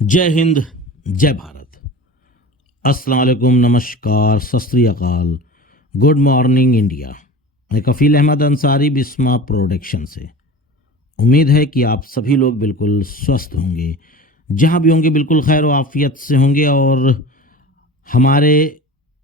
जय हिंद, जय भारत। अस्सलाम वालेकुम, नमस्कार, सत श्री अकाल, गुड मॉर्निंग इंडिया। मैं कफील अहमद अंसारी बिस्मा प्रोडक्शन से। उम्मीद है कि आप सभी लोग बिल्कुल स्वस्थ होंगे, जहां भी होंगे बिल्कुल खैर व आफियत से होंगे। और हमारे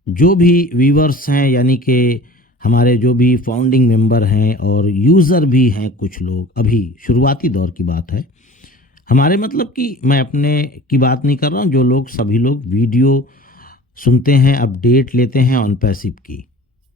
जो भी व्यूवर्स हैं, यानी कि हमारे जो भी फाउंडिंग मेंबर हैं और यूज़र भी हैं, कुछ लोग, अभी शुरुआती दौर की बात है हमारे, मतलब कि मैं अपने की बात नहीं कर रहा हूँ, जो लोग सभी लोग वीडियो सुनते हैं, अपडेट लेते हैं ऑन पैसिव की,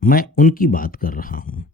मैं उनकी बात कर रहा हूँ।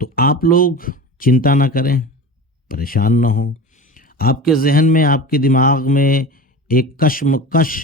तो आप लोग चिंता ना करें, परेशान ना हो। आपके जहन में, आपके दिमाग में एक कश्मकश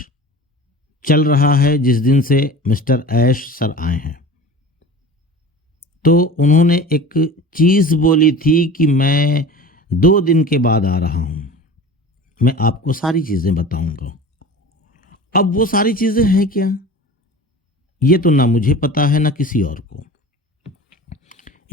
चल रहा है जिस दिन से मिस्टर ऐश सर आए हैं। तो उन्होंने एक चीज़ बोली थी कि मैं 2 दिन के बाद आ रहा हूं, मैं आपको सारी चीजें बताऊंगा। अब वो सारी चीजें हैं क्या, ये तो ना मुझे पता है ना किसी और को,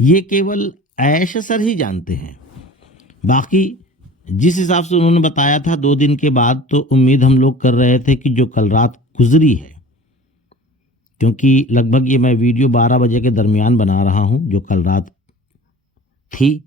ये केवल ऐश सर ही जानते हैं। बाकी जिस हिसाब से उन्होंने बताया था 2 दिन के बाद, तो उम्मीद हम लोग कर रहे थे कि जो कल रात गुजरी है, क्योंकि लगभग ये मैं वीडियो 12 बजे के दरमियान बना रहा हूं, जो कल रात थी,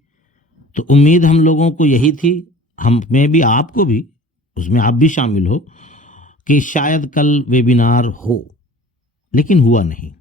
तो उम्मीद हम लोगों को यही थी, हम में भी, आपको भी, उसमें आप भी शामिल हो, कि शायद कल वेबिनार हो, लेकिन हुआ नहीं।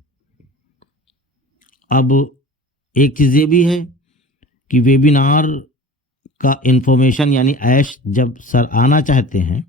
अब एक चीज़ ये भी है कि वेबिनार का इंफॉर्मेशन, यानी ऐश जब सर आना चाहते हैं,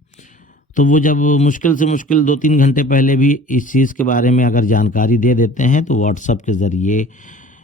तो वो जब मुश्किल से मुश्किल 2-3 घंटे पहले भी इस चीज़ के बारे में अगर जानकारी दे देते हैं, तो व्हाट्सएप के ज़रिए,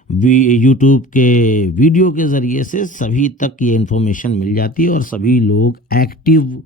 यूट्यूब के वीडियो के ज़रिए से सभी तक ये इन्फॉर्मेशन मिल जाती है और सभी लोग एक्टिव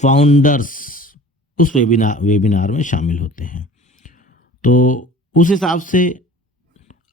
फाउंडर्स उस वेबिनार में शामिल होते हैं। तो उस हिसाब से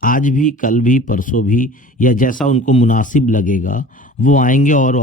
आज भी, कल भी, परसों भी, या जैसा उनको मुनासिब लगेगा वो आएंगे और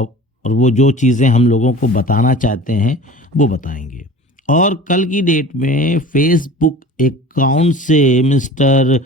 वो जो चीज़ें हम लोगों को बताना चाहते हैं वो बताएंगे। और कल की डेट में फेसबुक अकाउंट से मिस्टर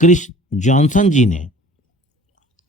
क्रिस जॉनसन जी ने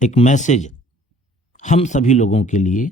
एक मैसेज हम सभी लोगों के लिए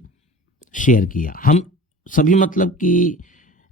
शेयर किया। हम सभी, मतलब कि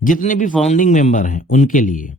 जितने भी फाउंडिंग मेंबर हैं उनके लिए,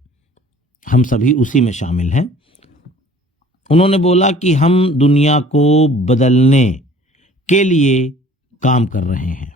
हम सभी उसी में शामिल हैं। उन्होंने बोला कि हम दुनिया को बदलने के लिए काम कर रहे हैं।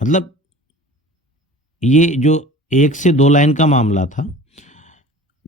मतलब ये जो 1 से 2 लाइन का मामला था,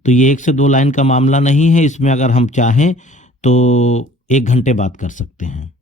तो ये 1 से 2 लाइन का मामला नहीं है। इसमें अगर हम चाहें तो 1 घंटे बात कर सकते हैं।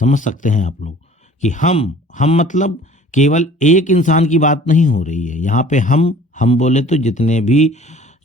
समझ सकते हैं आप लोग कि हम मतलब केवल एक इंसान की बात नहीं हो रही है यहाँ पे। हम बोले तो जितने भी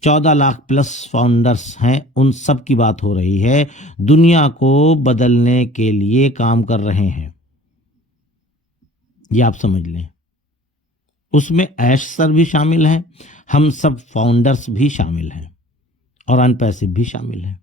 14 लाख प्लस फाउंडर्स हैं उन सब की बात हो रही है। दुनिया को बदलने के लिए काम कर रहे हैं, ये आप समझ लें। उसमें ऐश सर भी शामिल हैं, हम सब फाउंडर्स भी शामिल हैं और अनपैसिव भी शामिल हैं,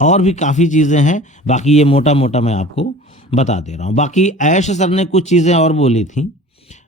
और भी काफ़ी चीज़ें हैं। बाकी ये मोटा मोटा मैं आपको बता दे रहा हूँ। बाकी ऐश सर ने कुछ चीज़ें और बोली थी,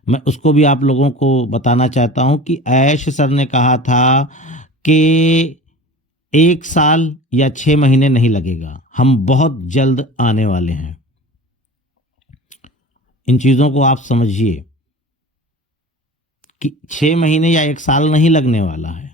मैं उसको भी आप लोगों को बताना चाहता हूँ कि ऐश सर ने कहा था कि 1 साल या 6 महीने नहीं लगेगा, हम बहुत जल्द आने वाले हैं। इन चीज़ों को आप समझिए कि 6 महीने या 1 साल नहीं लगने वाला है।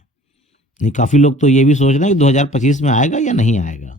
नहीं, काफ़ी लोग तो ये भी सोच रहे हैं कि 2025 में आएगा या नहीं आएगा।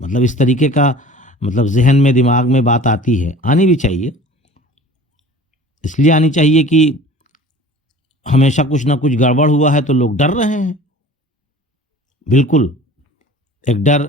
मतलब इस तरीके का, मतलब जहन में, दिमाग में बात आती है, आनी भी चाहिए। इसलिए आनी चाहिए कि हमेशा कुछ ना कुछ गड़बड़ हुआ है तो लोग डर रहे हैं। बिल्कुल एक डर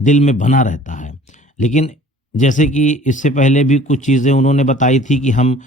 दिल में बना रहता है। लेकिन जैसे कि इससे पहले भी कुछ चीज़ें उन्होंने बताई थी कि हम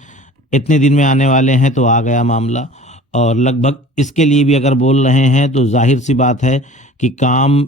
इतने दिन में आने वाले हैं, तो आ गया मामला। और लगभग इसके लिए भी अगर बोल रहे हैं तो जाहिर सी बात है कि काम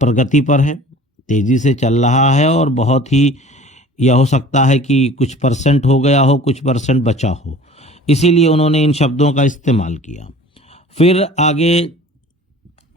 प्रगति पर है, तेज़ी से चल रहा है, और बहुत ही यह हो सकता है कि कुछ परसेंट हो गया हो, कुछ परसेंट बचा हो। इसीलिए उन्होंने इन शब्दों का इस्तेमाल किया। फिर आगे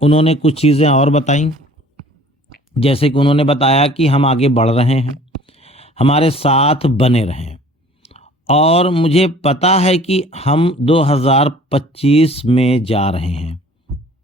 उन्होंने कुछ चीज़ें और बताई, जैसे कि उन्होंने बताया कि हम आगे बढ़ रहे हैं, हमारे साथ बने रहें। और मुझे पता है कि हम 2025 में जा रहे हैं,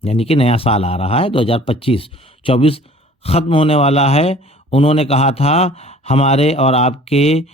यानी कि नया साल आ रहा है, 2025, 24 ख़त्म होने वाला है। उन्होंने कहा था हमारे और आपके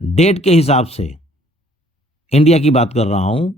डेट के हिसाब से इंडिया की बात कर रहा हूँ,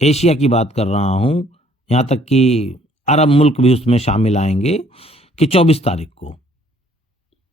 एशिया की बात कर रहा हूँ, यहाँ तक कि अरब मुल्क भी उसमें शामिल आएंगे, कि 24 तारीख को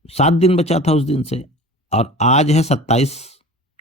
7 दिन बचा था उस दिन से, और आज है 27।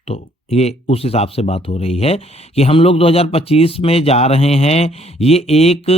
तो ये उस हिसाब से बात हो रही है कि हम लोग 2025 में जा रहे हैं। ये एक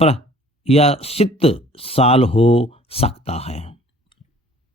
अप्रत्याशित साल हो सकता है।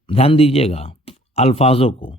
ध्यान दीजिएगा अल्फाजों को,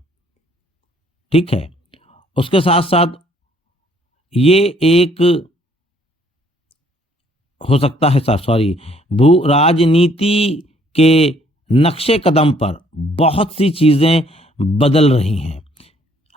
ठीक है। उसके साथ साथ ये एक हो सकता है भू राजनीति के नक्शे कदम पर बहुत सी चीजें बदल रही हैं।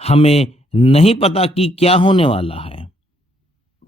हमें नहीं पता कि क्या होने वाला है।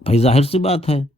भाई जाहिर सी बात है,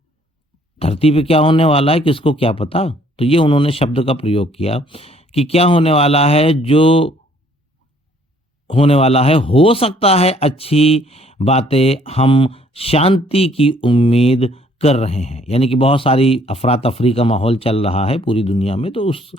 धरती पे क्या होने वाला है किसको क्या पता। तो ये उन्होंने शब्द का प्रयोग किया कि क्या होने वाला है, जो होने वाला है हो सकता है अच्छी बातें, हम शांति की उम्मीद कर रहे हैं। यानी कि बहुत सारी अफरा तफरी का माहौल चल रहा है पूरी दुनिया में, तो उस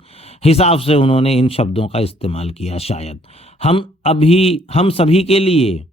हिसाब से उन्होंने इन शब्दों का इस्तेमाल किया। शायद हम सभी के लिए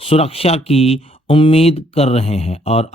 सुरक्षा की उम्मीद कर रहे हैं, और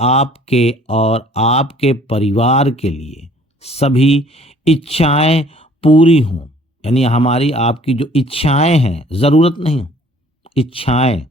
आपके परिवार के लिए सभी इच्छाएं पूरी हों। यानी हमारी आपकी जो इच्छाएं हैं, ज़रूरत नहीं, इच्छाएं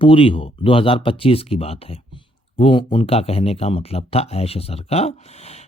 पूरी हो। 2025 की बात है, वो उनका कहने का मतलब था ऐश सर का,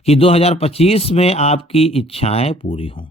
कि 2025 में आपकी इच्छाएं पूरी हों।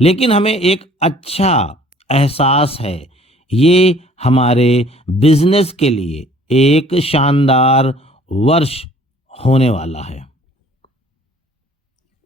लेकिन हमें एक अच्छा एहसास है, ये हमारे बिजनेस के लिए एक शानदार वर्ष होने वाला है।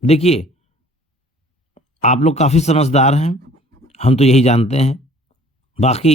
देखिए, आप लोग काफ़ी समझदार हैं, हम तो यही जानते हैं। बाकी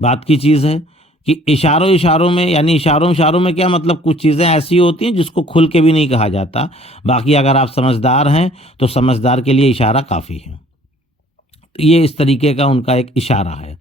बात की चीज़ है कि इशारों में, यानी इशारों में क्या मतलब, कुछ चीज़ें ऐसी होती हैं जिसको खुल के भी नहीं कहा जाता। बाकी अगर आप समझदार हैं तो समझदार के लिए इशारा काफ़ी है। ये इस तरीके का उनका एक इशारा है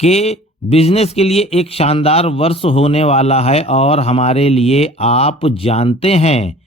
कि बिजनेस के लिए एक शानदार वर्ष होने वाला है, और हमारे लिए आप जानते हैं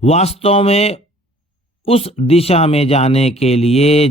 वास्तव में उस दिशा में जाने के लिए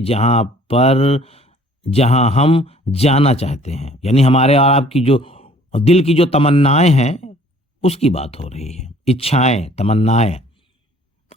जहां हम जाना चाहते हैं। यानी हमारे और आपकी जो दिल की जो तमन्नाएं हैं उसकी बात हो रही है, इच्छाएं, तमन्नाएं।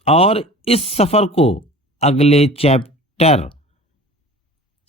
और इस सफर को अगले चैप्टर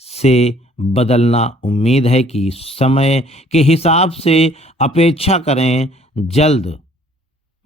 से बदलना, उम्मीद है कि समय के हिसाब से अपेक्षा करें जल्द।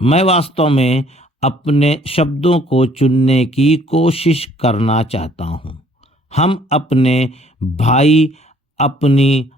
मैं वास्तव में अपने शब्दों को चुनने की कोशिश करना चाहता हूं। हम अपने भाई अपनी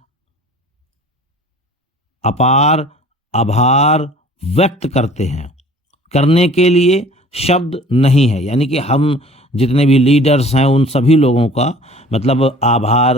अपार आभार व्यक्त करते हैं, करने के लिए शब्द नहीं है। यानी कि हम जितने भी लीडर्स हैं उन सभी लोगों का मतलब आभार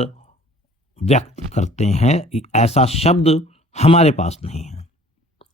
व्यक्त करते हैं, ऐसा शब्द हमारे पास नहीं है।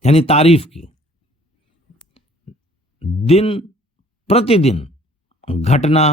यानी तारीफ की, दिन प्रतिदिन घटना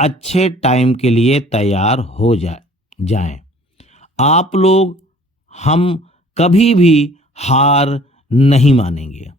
अच्छे टाइम के लिए तैयार हो जाएं। आप लोग हम कभी भी हार नहीं मानेंगे,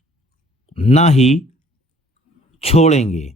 ना ही छोड़ेंगे।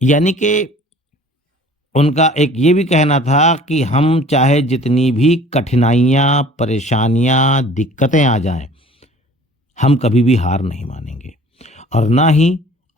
यानी कि उनका एक ये भी कहना था कि हम चाहे जितनी भी कठिनाइयां, परेशानियां, दिक्कतें आ जाएं, हम कभी भी हार नहीं मानेंगे, और ना ही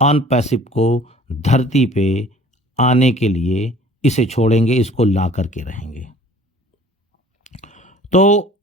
ऑन पैसिव को धरती पे आने के लिए इसे छोड़ेंगे, इसको ला करके रहेंगे। तो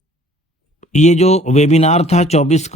ये जो वेबिनार था 24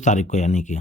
तारीख को, यानी कि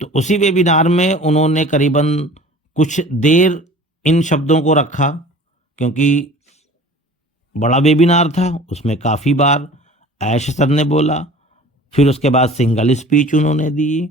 तो उसी वेबिनार में उन्होंने करीबन कुछ देर इन शब्दों को रखा, क्योंकि बड़ा वेबिनार था, उसमें काफ़ी बार ऐश सर ने बोला, फिर उसके बाद सिंगल स्पीच उन्होंने दी।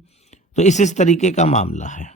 तो इस तरीके का मामला है।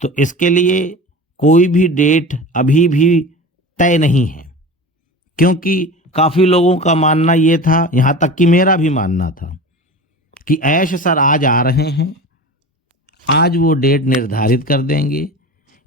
तो इसके लिए कोई भी डेट अभी भी तय नहीं है, क्योंकि काफ़ी लोगों का मानना ये था, यहाँ तक कि मेरा भी मानना था, कि ऐश सर आज आ रहे हैं, आज वो डेट निर्धारित कर देंगे,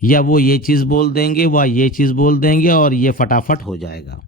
या वो ये चीज़ बोल देंगे, वह ये चीज़ बोल देंगे, और ये फटाफट हो जाएगा।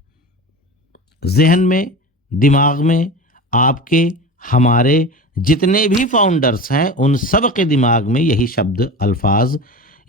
जहन में, दिमाग में आपके, हमारे जितने भी फाउंडर्स हैं उन सब के दिमाग में यही शब्द, अल्फाज,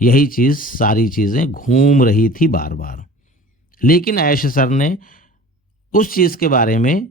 यही चीज़, सारी चीज़ें घूम रही थी बार बार। लेकिन ऐश सर ने उस चीज़ के बारे में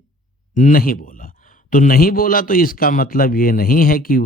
नहीं बोला। तो नहीं बोला तो इसका मतलब ये नहीं है कि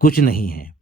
कुछ नहीं है।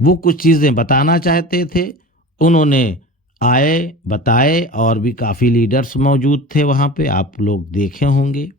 वो कुछ चीज़ें बताना चाहते थे, उन्होंने आए, बताए, और भी काफ़ी लीडर्स मौजूद थे वहाँ पे, आप लोग देखे होंगे,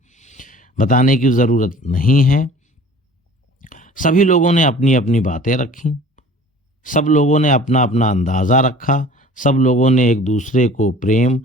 बताने की ज़रूरत नहीं है। सभी लोगों ने अपनी अपनी बातें रखी, सब लोगों ने अपना अपना अंदाज़ा रखा, सब लोगों ने एक दूसरे को प्रेम,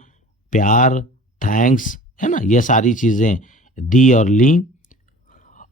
प्यार, थैंक्स, है ना, ये सारी चीज़ें दी और ली,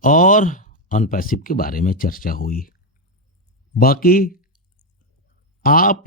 और अनपैसिव के बारे में चर्चा हुई। बाकी आप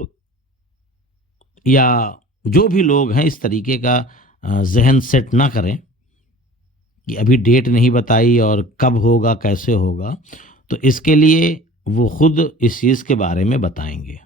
या जो भी लोग हैं इस तरीके का जहन सेट ना करें कि अभी डेट नहीं बताई और कब होगा, कैसे होगा। तो इसके लिए वो खुद इस चीज़ के बारे में बताएंगे।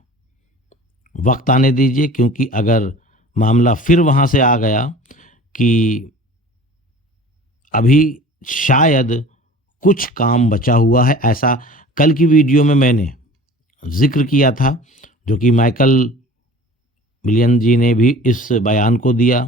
वक्त आने दीजिए, क्योंकि अगर मामला फिर वहाँ से आ गया कि अभी शायद कुछ काम बचा हुआ है, ऐसा कल की वीडियो में मैंने जिक्र किया था, जो कि माइकल मिलियन जी ने भी इस बयान को दिया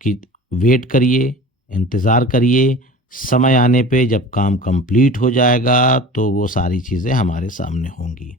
कि वेट करिए, इंतज़ार करिए, समय आने पे जब काम कंप्लीट हो जाएगा तो वो सारी चीज़ें हमारे सामने होंगी,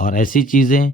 और ऐसी चीज़ें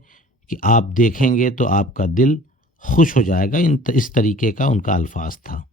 कि आप देखेंगे तो आपका दिल खुश हो जाएगा। इस तरीके का उनका अल्फाज था।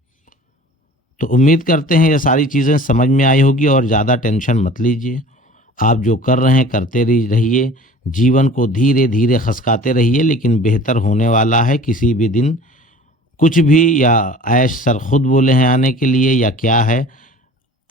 तो उम्मीद करते हैं ये सारी चीज़ें समझ में आई होगी, और ज़्यादा टेंशन मत लीजिए। आप जो कर रहे हैं करते रहिए, जीवन को धीरे धीरे खसकाते रहिए, लेकिन बेहतर होने वाला है। किसी भी दिन कुछ भी, या ऐश सर खुद बोले हैं आने के लिए या क्या है,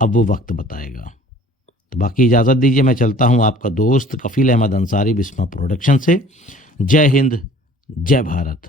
अब वो वक्त बताएगा। तो बाकी इजाज़त दीजिए, मैं चलता हूँ। आपका दोस्त कफ़ील अहमद अंसारी, बिस्मा प्रोडक्शन से। जय हिंद, जय भारत।